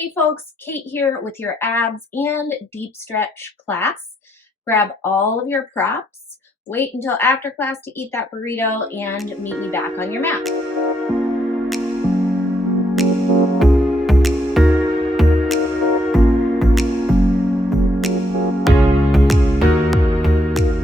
Hey folks, Kate here with your abs and deep stretch class. Grab all of your props, wait until after class to eat that burrito, and meet me back on your mat.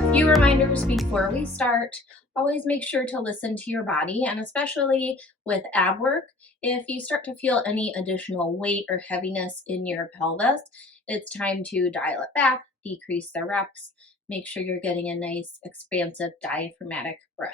A few reminders before we start. Always make sure to listen to your body, and especially with ab work, if you start to feel any additional weight or heaviness in your pelvis, it's time to dial it back, decrease the reps, make sure you're getting a nice expansive diaphragmatic breath.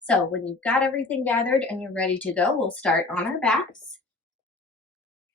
So when you've got everything gathered and you're ready to go, we'll start on our backs.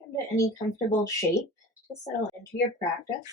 Come to any comfortable shape to settle into your practice.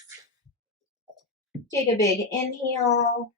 Take a big inhale,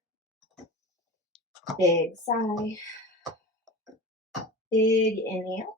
big sigh, big inhale,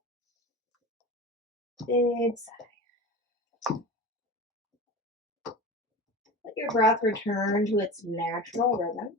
big sigh. Let your breath return to its natural rhythm.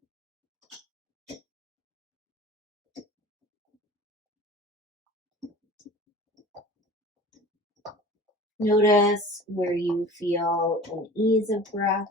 Notice where you feel an ease of breath.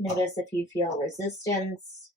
Notice if you feel resistance.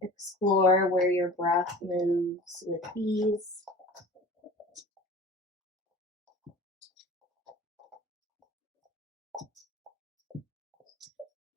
Explore where your breath moves with ease.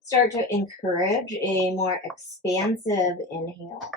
Start to encourage a more expansive inhale.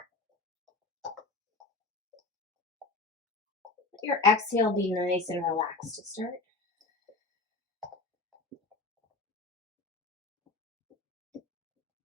Let your exhale be nice and relaxed to start.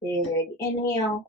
Big inhale.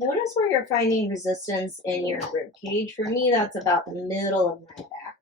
Notice where you're finding resistance in your rib cage. For me, that's about the middle of my back.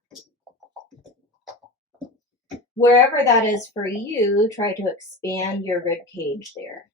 Wherever that is for you, try to expand your rib cage there.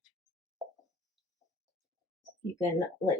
You can let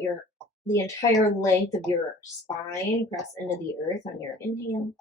the entire length of your spine press into the earth on your inhale.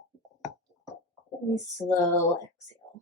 And slow exhale.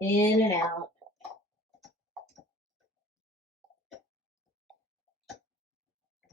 In and out.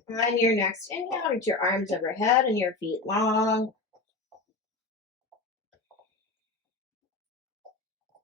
On your next inhale, reach your arms overhead and your feet long.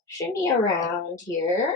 Shimmy around here.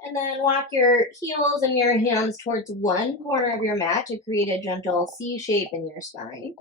And then walk your heels and your hands towards one corner of your mat to create a gentle C shape in your spine.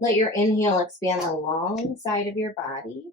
Let your inhale expand the long side of your body.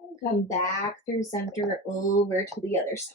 And come back through center over to the other side.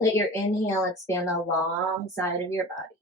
Let your inhale expand the long side of your body.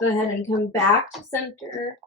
Go ahead and come back to center.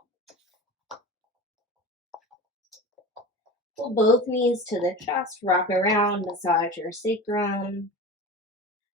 Pull both knees to the chest, rock around, massage your sacrum.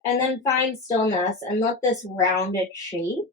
And then find stillness and let this rounded shape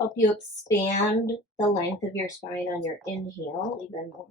help you expand the length of your spine on your inhale even more.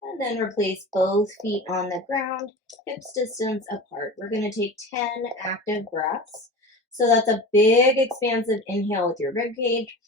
And then replace both feet on the ground, hips distance apart. We're going to take 10 active breaths. So that's a big expansive inhale with your rib cage.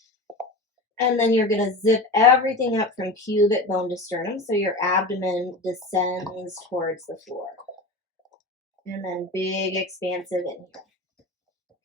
And then you're going to zip everything up from pubic bone to sternum so your abdomen descends towards the floor. And then big expansive inhale.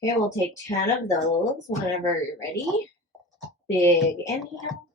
Okay, we'll take 10 of those whenever you're ready. Big inhale.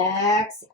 Exhale.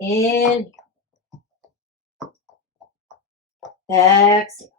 Inhale. Exhale.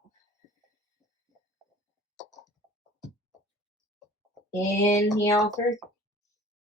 Inhale for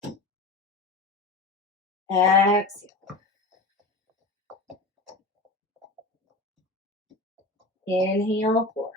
3. Exhale. Inhale 4.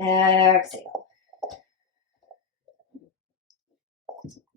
Exhale.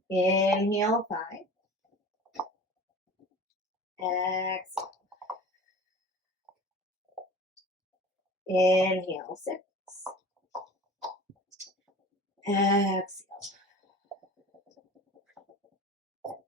Inhale 5. Exhale. Inhale 6. Exhale.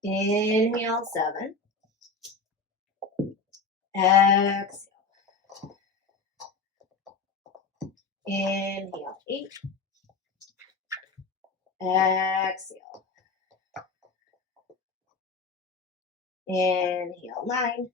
Inhale 7. Exhale. Inhale 8. Exhale. Inhale 9.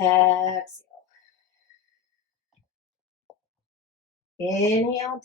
Exhale. Inhale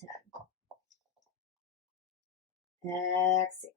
10. Exhale.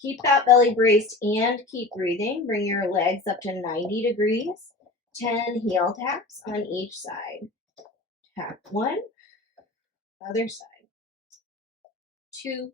Keep that belly braced and keep breathing. Bring your legs up to 90 degrees. 10 heel taps on each side. Tap 1, other side. 2,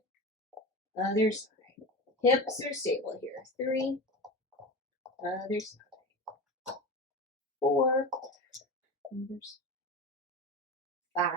other side. Hips are stable here. 3, other side. 4, other side. 5,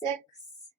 6,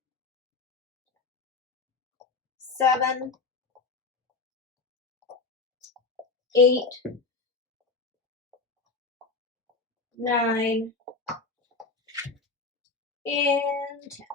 7, 8, 9, and 10.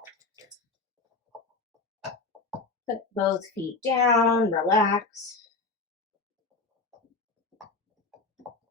Put both feet down, relax.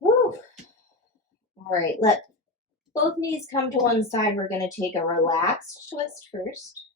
Woo. All right, let both knees come to one side. We're going to take a relaxed twist first.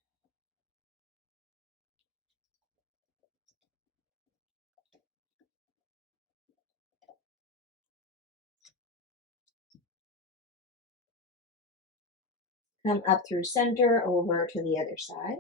Come up through center, over to the other side.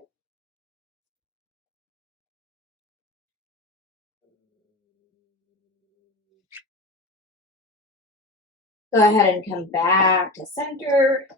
Go ahead and come back to center.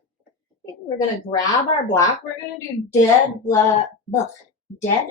We're going to grab our block. We're going to do dead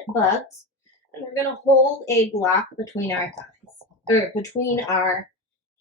bugs. And we're going to hold a block between our thighs, or between our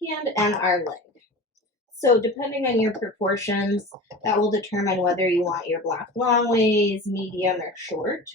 hand and our leg. So depending on your proportions, that will determine whether you want your block long ways, medium, or short.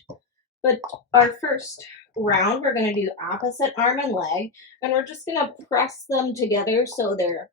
But our first round, we're going to do opposite arm and leg, and we're just going to press them together so they're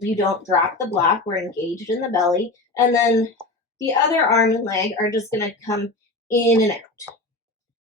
you don't drop the block. We're engaged in the belly, and then the other arm and leg are just going to come in and out.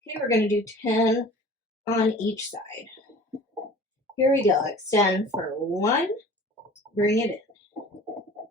Okay, we're going to do 10 on each side. Here we go. Extend for 1, bring it in.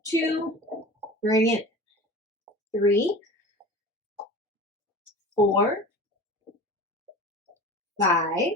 2, bring it in. 3, 4, 5,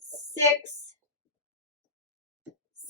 6,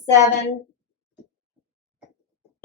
7,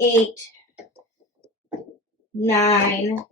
8, 9,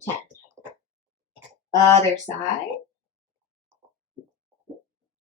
10. Other side.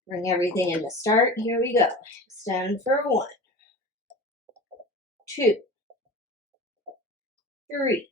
Bring everything into start. Here we go. Extend for 1, 2, 3,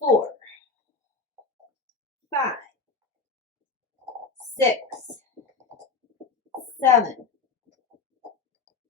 4, 5, 6, 7,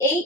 8,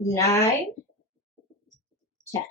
9, 10.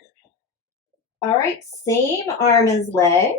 All right, same arm as leg.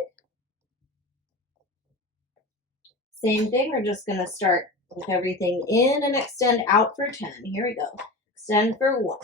Same thing, we're just gonna start with everything in and extend out for 10. Here we go. Extend for 1,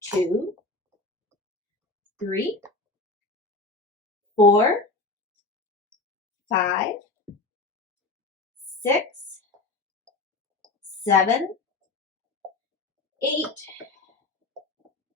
2, 3, 4, 5, 6, 7, 8,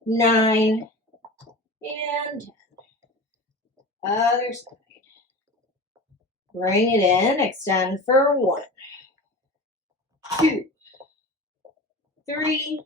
9, and 10. Other side. Bring it in, extend for 1, 2, 3,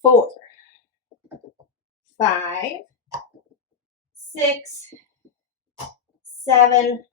4, 5, 6, 7,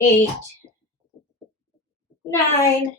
8, 9,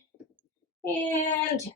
and 10.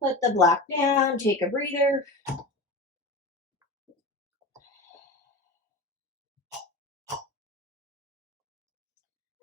Put the block down, take a breather.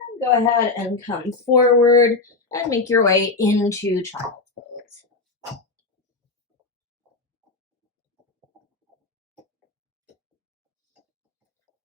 And go ahead and come forward and make your way into child's pose.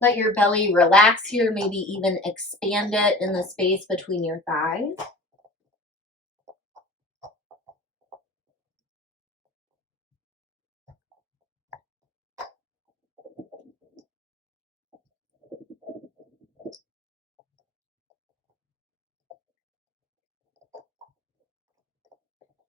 Let your belly relax here, maybe even expand it in the space between your thighs.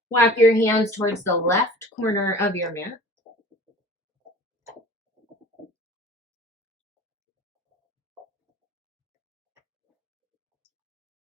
Walk your hands towards the left corner of your mat.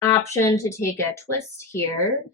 Option to take a twist here.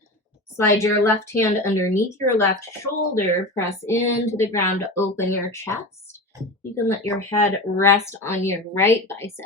Slide your left hand underneath your left shoulder, press into the ground to open your chest. You can let your head rest on your right bicep.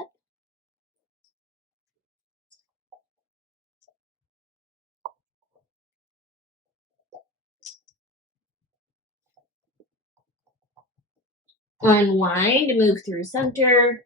Unwind, move through center,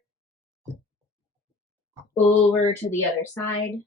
over to the other side.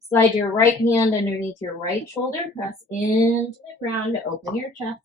Slide your right hand underneath your right shoulder, press into the ground to open your chest.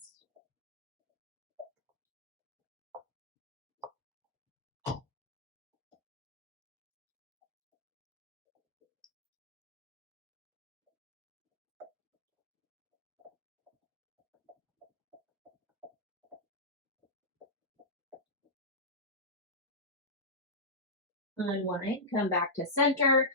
Unwind, come back to center,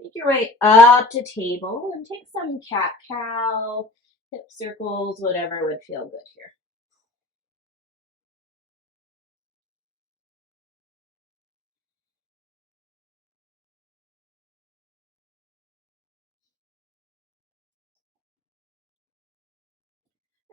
make your way up to table, and take some cat-cow, hip circles, whatever would feel good here.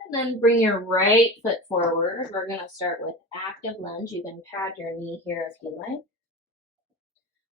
And then bring your right foot forward. We're going to start with active lunge. You can pad your knee here if you like.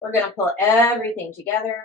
We're going to pull everything together.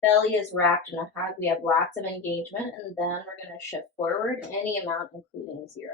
Belly is wrapped in a hug. We have lots of engagement, and then we're going to shift forward any amount, including 0.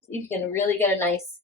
So you can really get a nice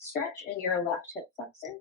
stretch in your left hip flexor.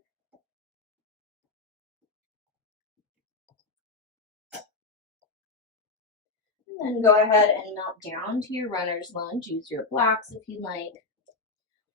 And then go ahead and melt down to your runner's lunge. Use your blocks if you like.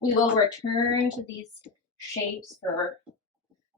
We will return to these shapes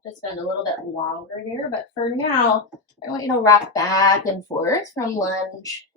to spend a little bit longer here, but for now, I want you to rock back and forth from lunge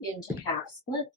into half splits.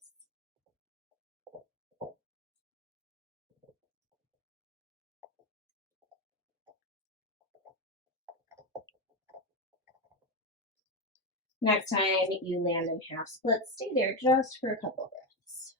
Next time you land in half splits, stay there just for a couple breaths.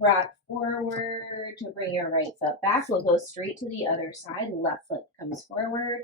Rock forward to bring your right foot back. We'll go straight to the other side. Left foot comes forward.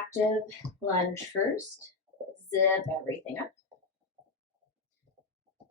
Active lunge first. Zip everything up.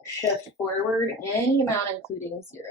Shift forward any amount, including 0.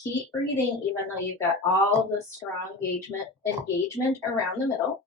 Keep breathing even though you've got all of the strong engagement around the middle.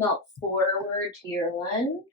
Melt forward to your lunge,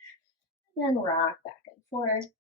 then rock back and forth.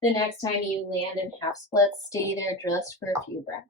The next time you land in half splits, stay there just for a few breaths.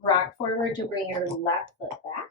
Rock forward to bring your left foot back.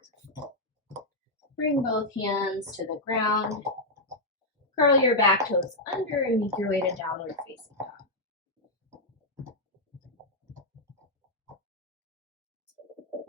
Bring both hands to the ground. Curl your back toes under and make your way to downward facing dog.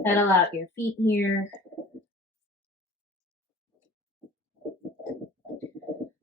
Pedal out your feet here.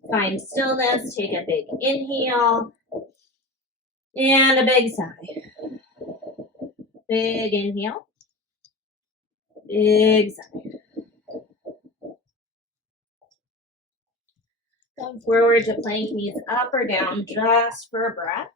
Find stillness. Take a big inhale. And a big sigh. Big inhale. Big sigh. Come forward to plank knees up or down just for a breath.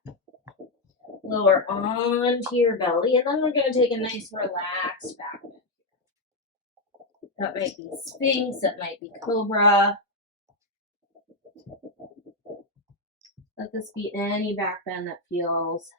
Lower onto your belly, and then we're going to take a nice relaxed back bend. That might be Sphinx, that might be Cobra. Let this be any back bend that feels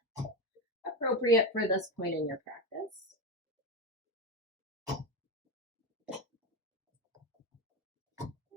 appropriate for this point in your practice.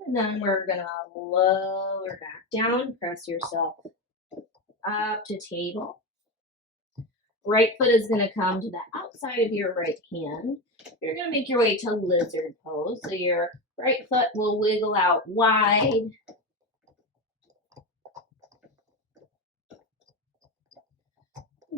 And then we're gonna lower back down, press yourself up to table. Right foot is gonna come to the outside of your right hand. You're gonna make your way to lizard pose. So your right foot will wiggle out wide.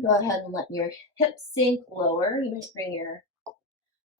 Go ahead and let your hips sink lower. You might bring your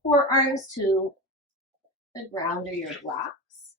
forearms to the ground or your blocks.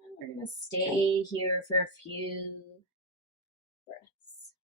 And we're going to stay here for a few breaths.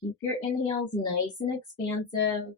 Keep your inhales nice and expansive.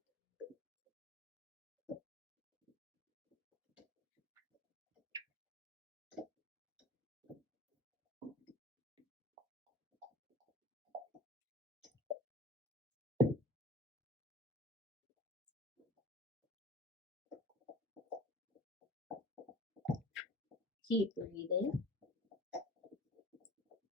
Keep breathing.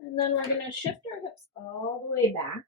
And then we're going to shift our hips all the way back.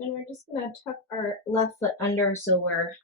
And we're just going to tuck our left foot under so we're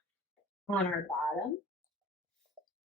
on our bottom.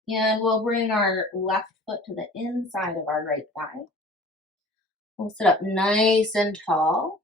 And we'll bring our left foot to the inside of our right thigh. We'll sit up nice and tall.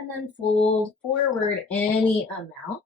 And then fold forward any amount.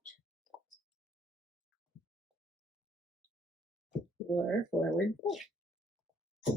Or forward fold.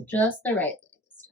Just the right legs.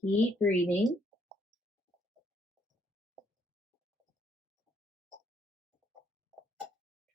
Keep breathing.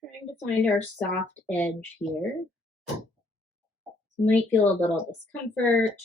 Trying to find our soft edge here. You might feel a little discomfort.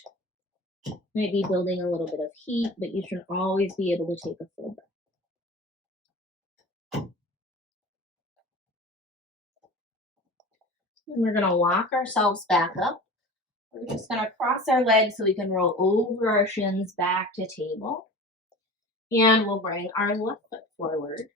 Might be building a little bit of heat, but you should always be able to take a full breath. And we're going to walk ourselves back up. We're just going to cross our legs so we can roll over our shins back to table. And we'll bring our left foot forward.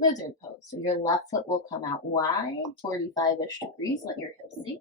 Lizard pose. So your left foot will come out wide, 45-ish degrees. Let your hips sink.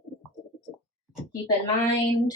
Keep in mind,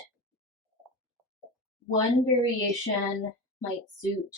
one variation might suit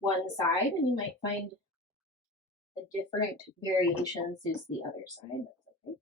one side, and you might find a different variation suits the other side. That's okay.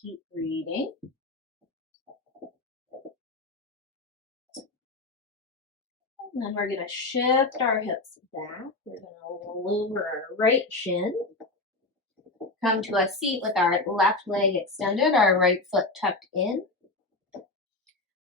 Keep breathing. And then we're going to shift our hips back. We're going to lower our right shin. Come to a seat with our left leg extended, our right foot tucked in.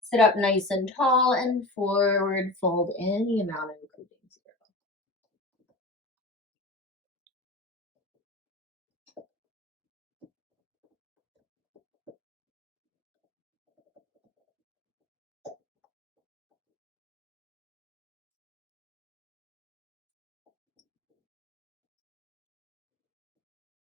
Sit up nice and tall and forward fold any amount, including 0.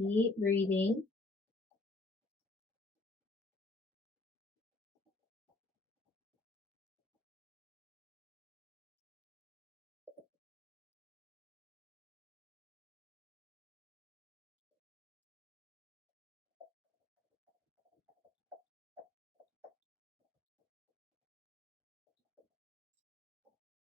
Keep breathing.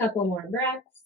Couple more breaths.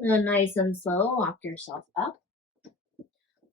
Then nice and slow, walk yourself up.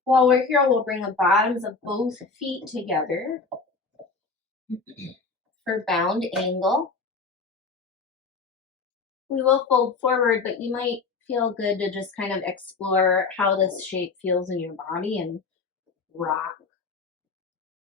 While we're here, we'll bring the bottoms of both feet together for bound angle. We will fold forward, but you might feel good to just kind of explore how this shape feels in your body and rock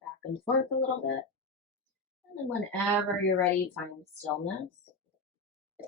back and forth a little bit. And then whenever you're ready, find stillness. Feel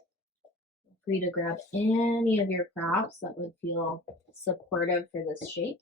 free to grab any of your props that would feel supportive for this shape.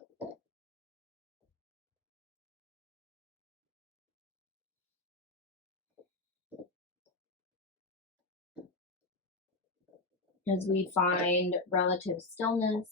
As we find relative stillness,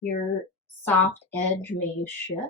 your soft edge may shift,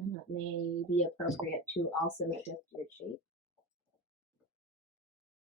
and that may be appropriate to also shift your shape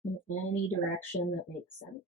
in any direction that makes sense.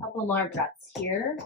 Couple more breaths here.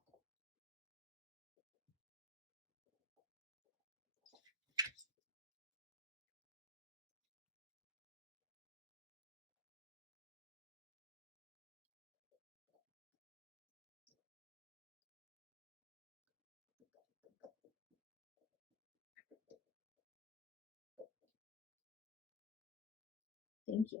Thank you.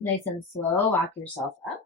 Nice and slow, walk yourself up.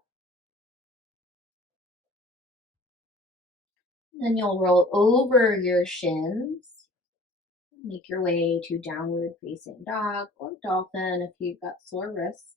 Then you'll roll over your shins. Make your way to downward facing dog or dolphin if you've got sore wrists.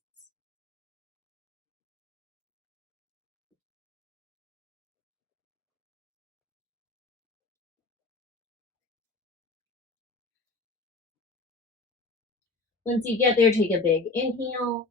Once you get there, take a big inhale,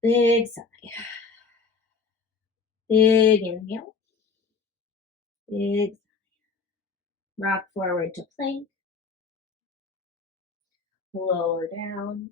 big sigh. Big inhale, big rock forward to plank, lower down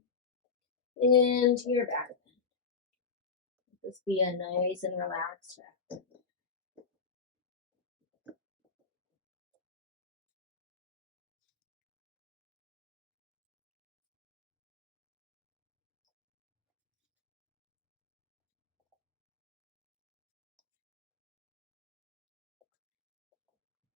into your back. Let this be a nice and relaxed breath.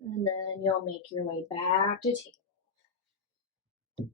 And then you'll make your way back to table.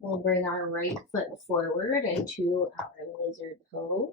We'll bring our right foot forward into our lizard pose.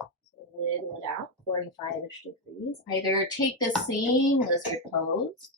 So wiggle it out 45-ish degrees. Either take the same lizard pose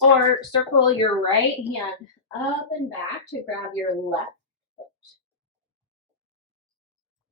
or circle your right hand up and back to grab your left foot.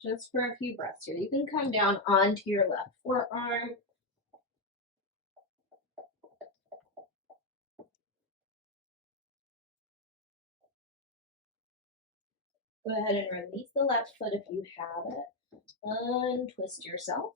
Just for a few breaths here. You can come down onto your left forearm. Go ahead and release the left foot if you have it. Untwist yourself.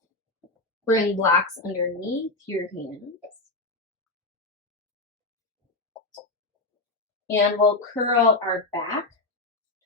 Bring blocks underneath your hands. And we'll curl our back,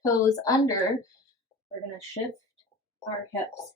toes under. We're going to shift our hips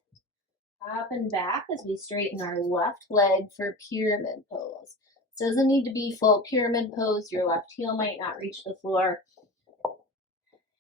up and back as we straighten our left leg for pyramid pose. Doesn't need to be full pyramid pose. Your left heel might not reach the floor.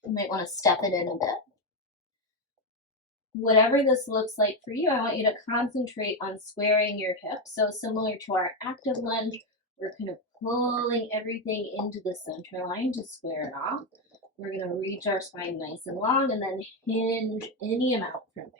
You might want to step it in a bit. Whatever this looks like for you, I want you to concentrate on squaring your hips. So similar to our active lunge, we're kind of pulling everything into the center line to square it off. We're going to reach our spine nice and long and then hinge any amount from there.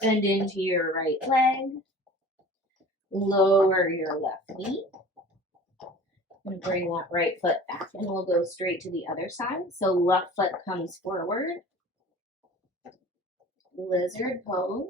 Bend into your right leg. Lower your left knee. I'm going to bring that right foot back and we'll go straight to the other side. So left foot comes forward. Lizard pose.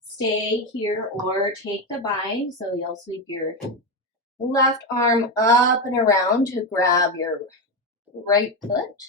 Stay here or take the bind. So you'll sweep your left arm up and around to grab your right foot.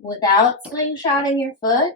Without slingshotting your foot,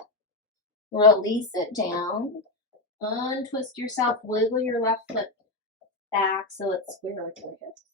release it down. Untwist yourself, wiggle your left foot back so it's square with your hips.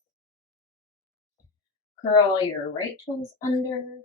Curl your right toes under.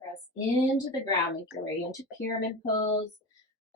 Press into the ground, make your way into pyramid pose.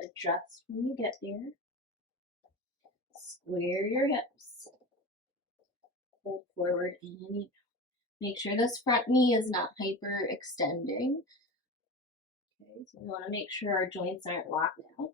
Adjust when you get there. Square your hips. Pull forward any. Make sure this front knee is not hyperextending. Okay, so we want to make sure our joints aren't locked out.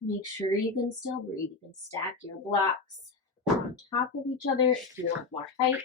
Make sure you can still breathe. You can stack your blocks on top of each other if you want more height.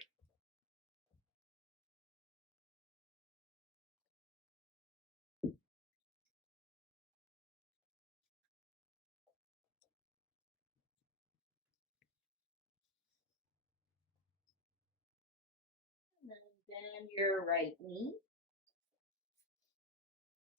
And then bend your right knee.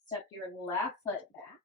Step your left foot back.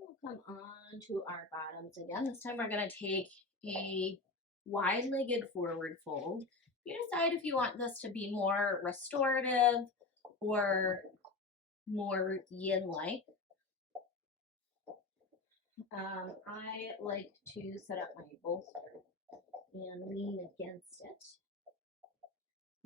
We'll come on to our bottoms again. This time we're going to take a wide-legged forward fold. You decide if you want this to be more restorative or more yin-like. I like to set up my bolster and lean against it.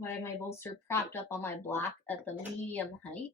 I have my bolster propped up on my block at the medium height.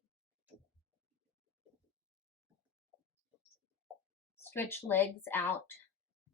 Stretch legs out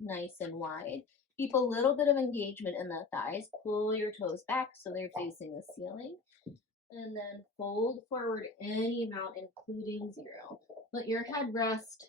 nice and wide. Keep a little bit of engagement in the thighs. Pull your toes back so they're facing the ceiling. And then fold forward any amount, including zero. Let your head rest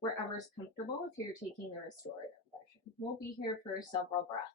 wherever is comfortable if you're taking the restorative version. We'll be here for several breaths.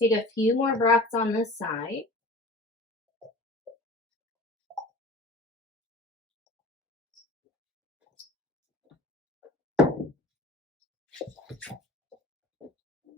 Take a few more breaths on this side.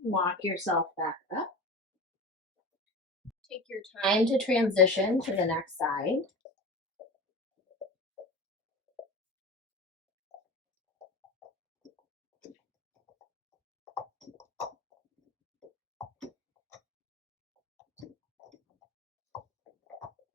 Walk yourself back up. Take your time to transition to the next side.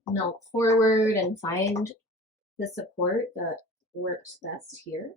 Melt forward and find the support that works best here.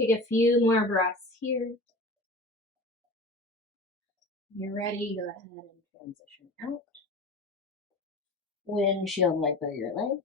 Take a few more breaths here. You're ready, go ahead and transition out. Windshield wiper your legs.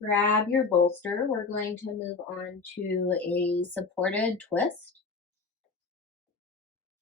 Grab your bolster. We're going to move on to a supported twist.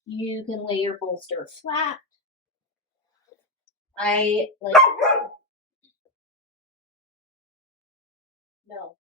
You can lay your bolster flat. I like, no.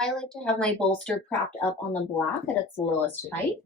I like to have my bolster propped up on the block at its lowest height.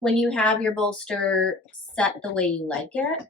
When you have your bolster set the way you like it,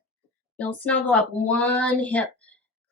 you'll snuggle up one hip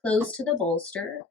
close to the bolster,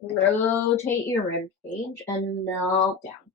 rotate your rib cage, and melt down.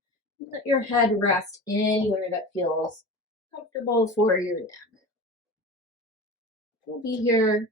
Let your head rest anywhere that feels comfortable for your neck. We'll be here.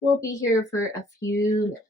We'll be here for a few minutes.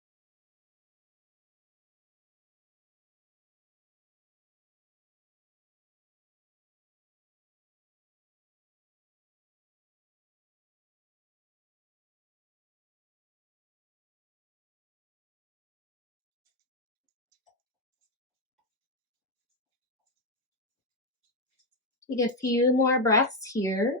Take a few more breaths here.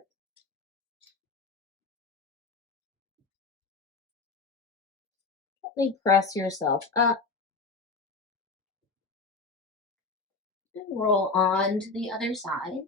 Gently press yourself up and roll on to the other side.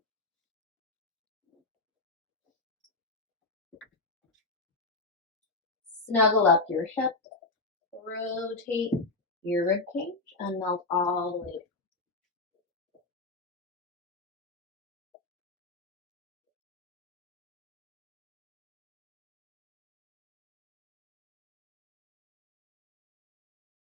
Snuggle up your hip, rotate your rib cage, and melt all the way.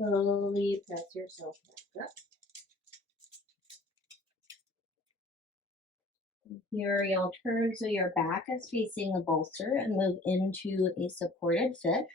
Slowly press yourself back up. Here you'll turn so your back is facing the bolster and move into a supported fish.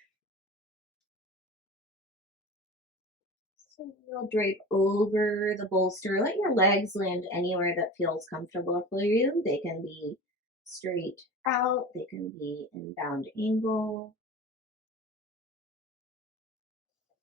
So you'll drape over the bolster. Let your legs land anywhere that feels comfortable for you. They can be straight out, they can be in bound angle.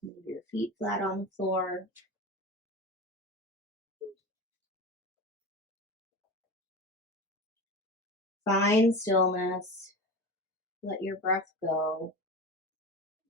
Move your feet flat on the floor. Find stillness. Let your breath go.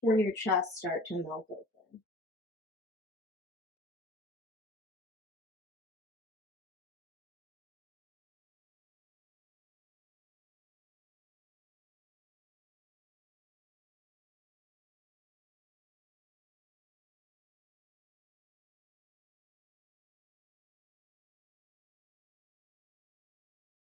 Feel your chest start to melt open.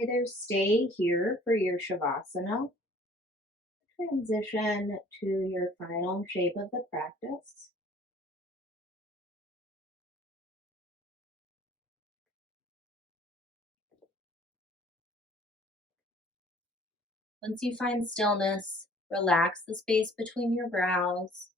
Either stay here for your Shavasana, transition to your final shape of the practice. Once you find stillness, relax the space between your brows,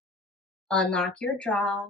unlock your jaw,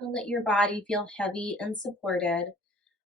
and let your body feel heavy and supported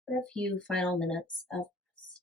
for a few final minutes of rest.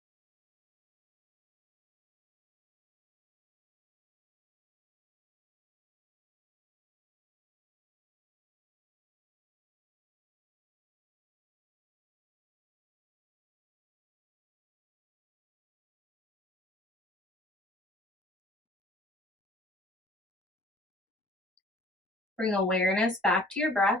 Bring awareness back to your breath.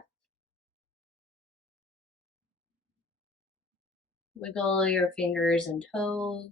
Wiggle your fingers and toes.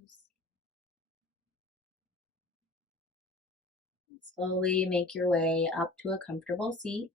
Slowly make your way up to a comfortable seat.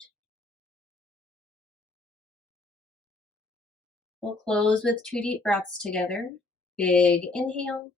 We'll close with two deep breaths together. Big inhale,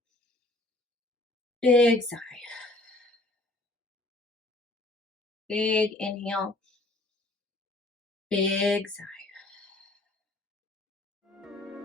big sigh. Big inhale, big sigh.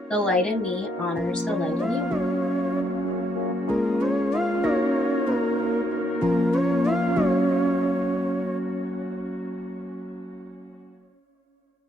The light in me honors the light in you.